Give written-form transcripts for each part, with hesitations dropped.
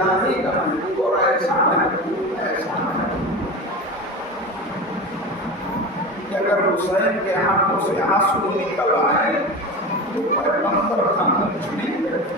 الہی کا محبوب اور ایسا محبوب کہ اگر حسین کے آنکھوں سے آنسو نکل آئے تو پیغمبر خاندان کچھ نہیں کرتے.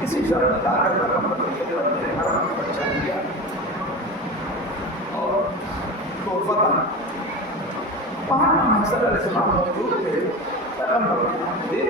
کسی شرط لا کر پیغمبر کے حرم پر چل گیا اور تو فتح وہاں محمد صلی اللہ علیہ وسلم موجود تھے. پیغمبر دے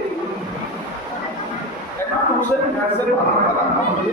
امام حسین گھر سے باہر آنا مجھے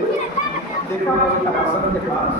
دیکھا مجھے حسن کے پاس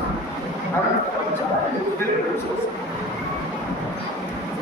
حرم کا بچہ ہے پھر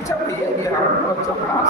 جب یہ حرم کا بچہ پاس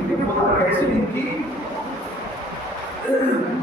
لیکن خدا کیسی ان کی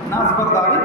ناز برداری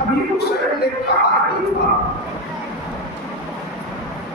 ابھی حسین نے کہا نہیں تھا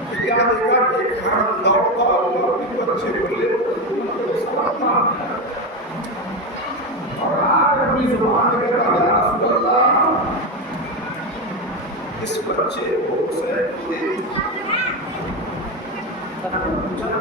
کہ کیا دیکھا کہ حرم دوڑتا ہوا بچے بولے اور آج اپنی زبان میں کہا یا رسول اللہ اس بچے کو حسین دے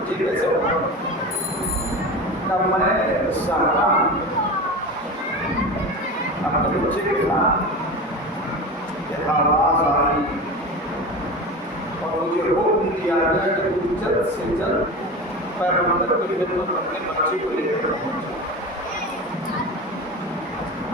جی کیسے ہوگا تب میں سہرا اپنے بچے کے ساتھ آواز آئی اور مجھے حکم دیا گیا کہ تم جلد سے جلد پیغمبر کی خدمت اپنے بچے کو لے کر پہنچو.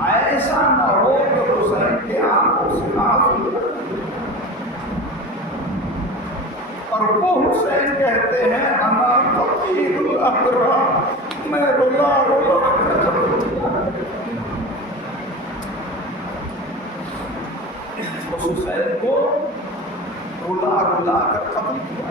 ایسا نہ ہو کہ حسین کے آنکھوں سے آنسو اور وہ حسین کہتے ہیں انا تقید الابرا میں رولا رولا حسین کو رولا رولا کر ختم کیا.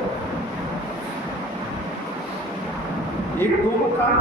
ایک دو مکان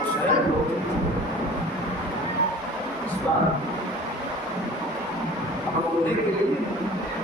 حسین کو اس بار رونے کے لیے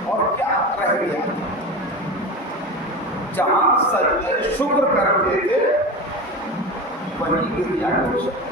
اور کیا رہ گیا جہاں سجدے شکر کرتے تھے وہیں گریا ہو سکتا.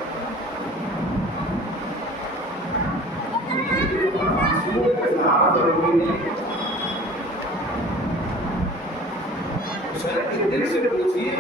حسین کے دل سے پوچھیے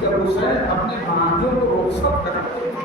جب حسین اپنے بھانجوں کو رخصت کرتے تھے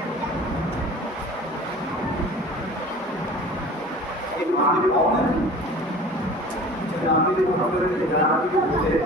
جنابی محمد کے جنابی ہوتے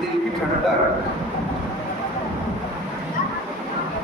دل کی ٹھنڈک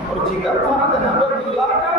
اور جگر تھا جناب عبداللہ کا.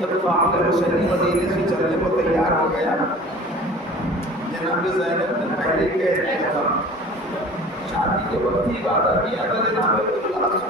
جب فاضل حسینی مدینے سے چلنے کو تیار ہو گیا جناب زینب نے پہلے کہہ دیا تھا شادی کے وقت ہی وعدہ کیا تھا جناب عبداللہ سے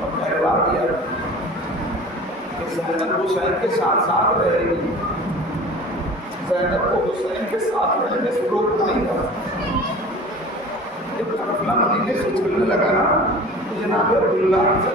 اور کہلوا دیا کہ زینب حسین کے ساتھ ساتھ رہے گی. زینب کو حسین کے ساتھ رہنے سے روک نہیں تھا. جب قافلہ مدینے سے چلنے لگا تو جناب عبداللہ سے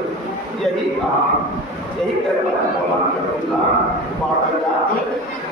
یہی کہا یہی کہتا ہے مولانا عبداللہ باڑا یاد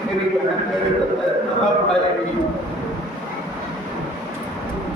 میری بہن میرے پیر نہ پڑے گی.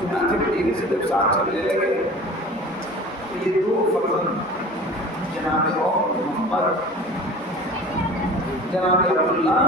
چنانچہ مدینے سے جب ساتھ چلنے لگے یہ دو فرزند جناب محمد جناب عبداللہ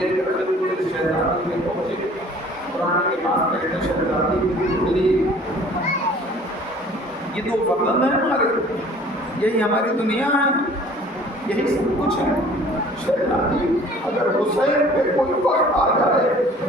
لے کر شہزادی میں پہنچے. قرآن کے پاس کہتے ہیں شہزادی کی یہ دو فرزند ہیں ہمارے یہی ہماری دنیا ہے یہی سب کچھ ہے. شہزادی اگر حسین پہ کوئی وقت آ جائے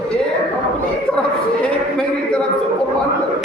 ایک اپنی طرف سے ایک میری طرف سے قربان کرے.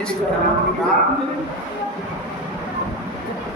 اس قیامت کی رات میں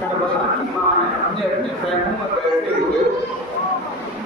کربلا کی ماں نے اپنے خیموں میں بیٹھے ہوئے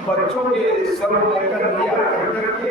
بچوں کے سروں میں کندھیاں کر کے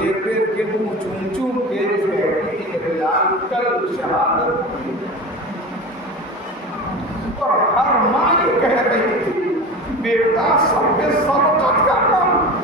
گھیر پھیر کے منہ چوم چوم کے جو ہے بلال کل شہادت ہوئی۔ اور ہر ماں یہ کہہ رہی تھی بیٹا سب کے سبقت کا کام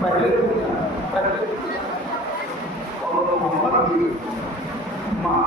پہلے دنیا پہلے اور محمد کی ماں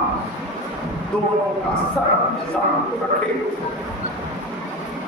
دونوں کا سر نظام رکھے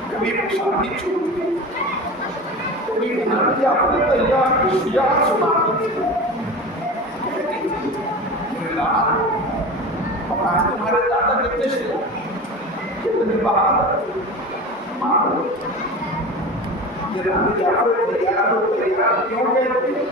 کبھی پشانی چھوٹی کبھی نبی اپنے تیار اشیاء سناتی تھی بلال اور آج تمہارے دادا کتنے شیعہ کتنے بہادر مارو جناب جعفر تیار ہو تیار کیوں کہتے ہیں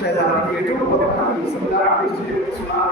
شہزادی بیٹوں کو بتا صلی اللہ علیہ وسلم سنا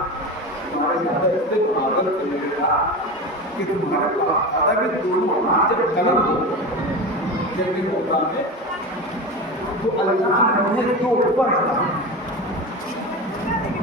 تمہارے دادا اتنے بہادر تھے میرے کہ تمہارے دادا کے دونوں ہاتھ جب قلم ہو جب بھی ہوتا ہے تو اللہ نے انہیں دو اوپر ہٹا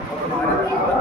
اور تمہارے دادا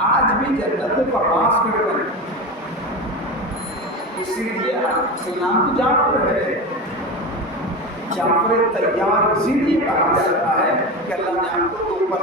آج بھی جنت میں پرواز کر رہے ہیں اسی لیے سلام تو جعفر ہے جعفر تیار اسی لیے کہا جاتا ہے کہ اللہ نے آپ کو دو پر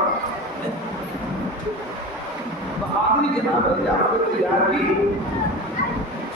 بہادری جناب جعفر تیار کی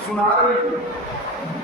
سنا رہی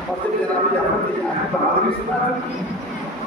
اور جب جناب جعفر تیار کی بہادری سنا رہی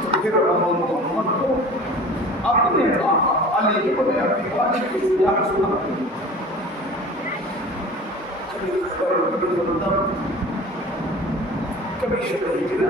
تو پھر محمد کو اپنے علی کے بڑے اپنی واجب کی سیاح سنا رہی کبھی شہید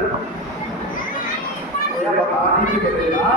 یا بتانے کی بدلا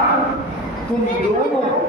تم دونوں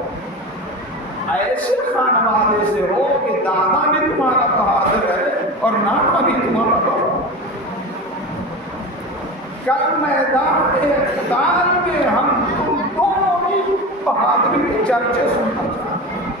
ایسے خانوادے سے ہو کہ دادا بھی تمہارا بہادر ہے اور نانا بھی تمہارا بہادر کل میدان اقتدار میں ہم تم دونوں کی بہادری کے چرچے سننا چاہتے ہیں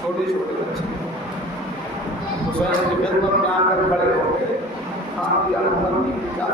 چھوٹے چھوٹے بچے حسین کی خدمت میں آ کر کھڑے ہو گئے ہاں یا محمد کی کیا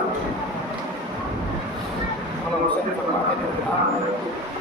اور حسین فرماتے ہیں دھیان میں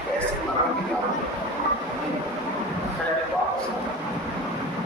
کیسے مرا کیا خیر پاس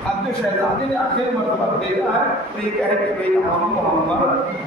اب جو شہزادی نے آخر مرتبہ بھیجا ہے تو یہ کہے کہ بھئی ہم محمد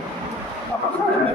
اب خیر میں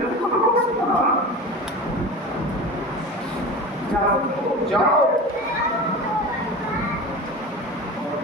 جاؤ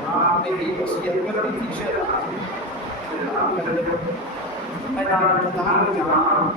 آپ نے ہی وصیت کر دی تھی شہزادی میدان قتال میں جانا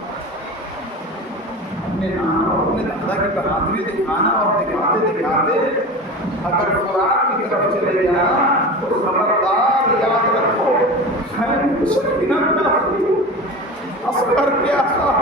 اپنے نام اور اپنے دادا کی بہادری دکھانا اور دکھاتے دکھاتے اگر فرات کی طرف چلے جانا تو خبردار یاد رکھو اصغر پیاسا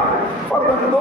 فرزندو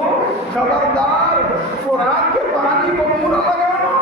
خبردار فرات کے پانی کو منہ نہ لگانا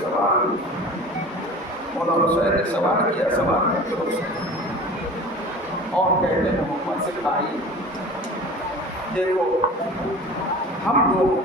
سوال مولا حسین نے سوال کیا سوال کرتے حسین اور کہتے ہیں محمد سے بھائی دیکھو ہم دو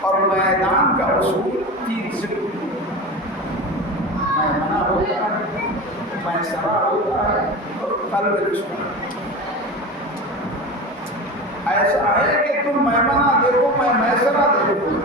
اور میدان کا اصول تین ذکر میں منع ہوتا ہے میں سرا ہوتا ہے اور قلب رشتہ ایسا ہے کہ تم میمنہ دیکھو میں میسرہ دیکھو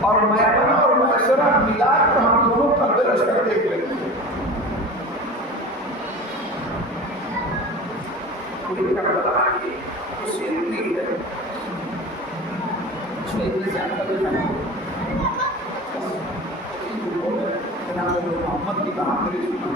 اور میمنہ اور میسرہ ملا کر ہم دونوں قلب رشتہ دیکھ لیتے ہیں کوئی کربلا کی اس انتی ہے اس میں اتنے زیادہ دیکھنا محمد کی بہادری سنا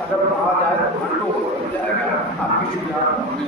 اگر کہا جائے تو گھنٹوں ہو جائے گا آپ کی شجاعت ہونے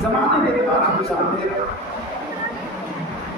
زمانے کے اعتبار سے مثال دے رہا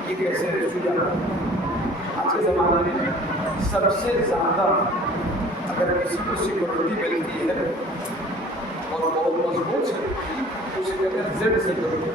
یہ کیسے شجاعت آج کے زمانے میں سب سے زیادہ اگر کسی کو سیکورٹی ملتی ہے اور بہت مضبوط سے اسے کہتے ہیں زیڈ سیکورٹی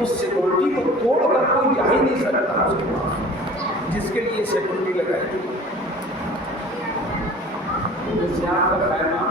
اس سیکورٹی کو توڑ کر کوئی جا ہی نہیں سکتا اس کے پاس جس کے لیے سیکورٹی لگائی گئی سیاح کا خیمہ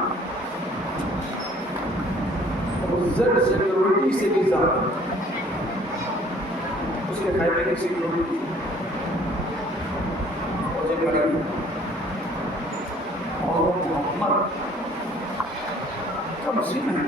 زیڈ سیکورٹی سے بھی زیادہ اس کے خیمے کی سیکورٹی اور محمد کا مسیح ہے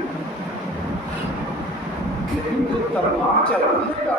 لیکن جو تلوار چلانے کا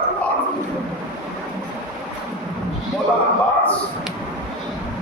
مولا عباس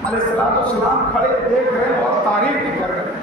علیہ السلام کھڑے دیکھ رہے ہیں اور تعریف بھی کر رہے ہیں.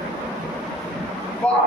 واہ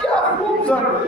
کیا خوبصورت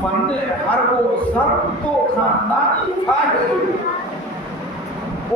فن ہر وہ ضرب تو خاندانی تھا ہی.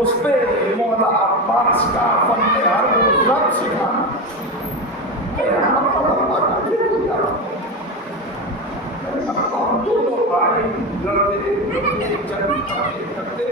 اس پہ مولا عباس کا فن ہر وہ ضرب سکھانا. دونوں بھائی لڑتے کرتے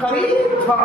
قریب تھا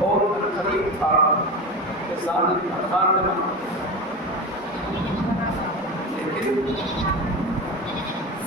اور قریب تھا کہ ظالم کا خاتمہ. لیکن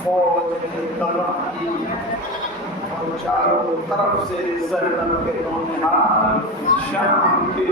فوج نے تباہ کی اور چاروں طرف سے زینب کے نونہال شام کی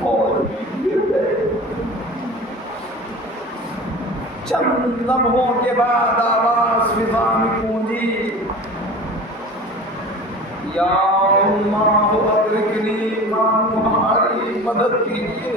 فوج میں گر گئے. چند لمحوں کے بعد آواز فضا میں گونجی، یا اماں ادرکنی، ماں ہماری مدد کیجیے.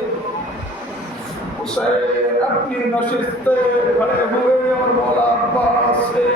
حسین اپنی نشست پہ کھڑے ہوئے اور مولا عباس سے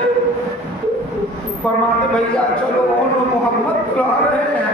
فرماتے بھیا چلو انہوں محمد بلا رہے ہیں.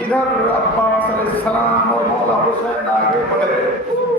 ادھر عباس علیہ السلام اور مولا حسین آگے بڑھے.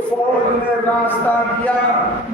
فوج نے راستہ دیا،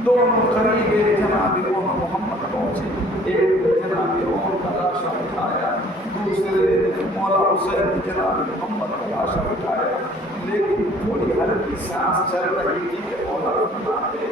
دونوں قریب جناب محمد پہنچے. ایک جناب اور کا لاشا اٹھایا، دوسرے مولا حسین جناب محمد کا لاشا اٹھایا. لیکن تھوڑی ہلکی سانس چل رہی تھی کہ مولا فرماتے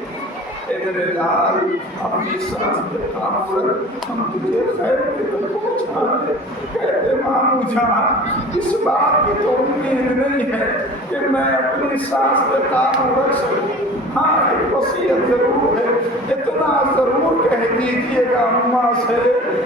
اے میرے لال اپنی سانس پہ قابو رکھ، ہم تجھے خیر کے تک پہنچا دیں. کہتے مامو جان اس بات کی تو امید نہیں ہے کہ میں اپنی سانس پہ قابو رکھ سکوں. ہاں ایک وصیت ضرور ہے، اتنا ضرور کہہ دیجیے گا اماں سے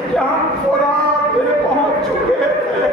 کہ ہم فرات پہ پہنچ چکے تھے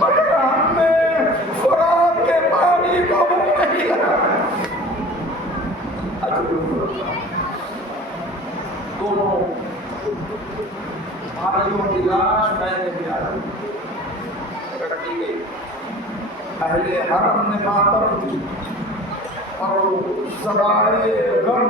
مگر ہم نے فرات کے پانی کو نہیں لگا. دونوں بھائیوں کی لاش میں بھی رکھی گئی. اہل حرم نے ماتم کی اور سرائے غم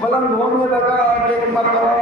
بلند ہونے لگا کہ مرتبہ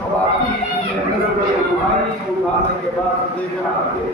خواتین نے نظر بھائی اٹھانے کے بعد دیکھا کہ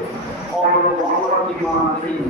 اور محمد کی ماں نہیں.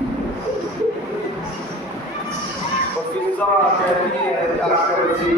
فضا کہتی ہے جا کر سی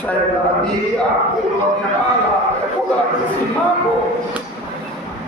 شہزادی آپ کو نونہال آ خدا کسی ماں کو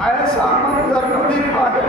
ایسا منظر نہ دکھا ہے.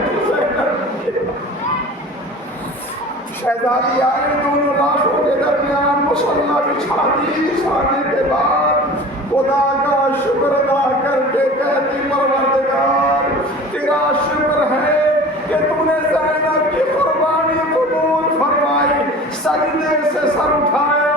شہزادی آئے، دونوں لاشوں کے درمیان مصلی بچھا دی. بچھانے کے بعد خدا کا شکر ادا کر کے کہتی پروردگار تیرا شکر ہے کہ تو نے زینب کی قربانی قبول فرمائی. سجدے سے سر اٹھایا،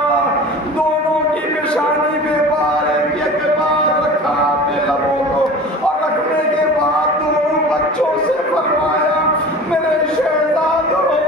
دونوں کی پیشانی پہ بار ایک بار رکھا اپنے لبوں کو، اور رکھنے کے بعد دونوں بچوں سے فرمایا میرے شہزادوں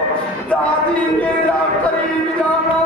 دادی کے قریب جانا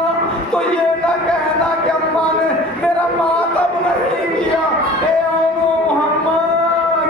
تو یہ نہ کہنا کہ اماں نے میرا ماتم نہیں کیا. اے محمد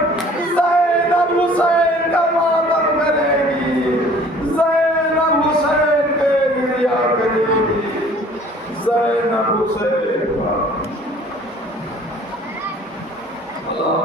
زینب حسین کا ماتم کرے گی، زینب حسین پہ گریا کرے گی، زینب حسین کا اللہ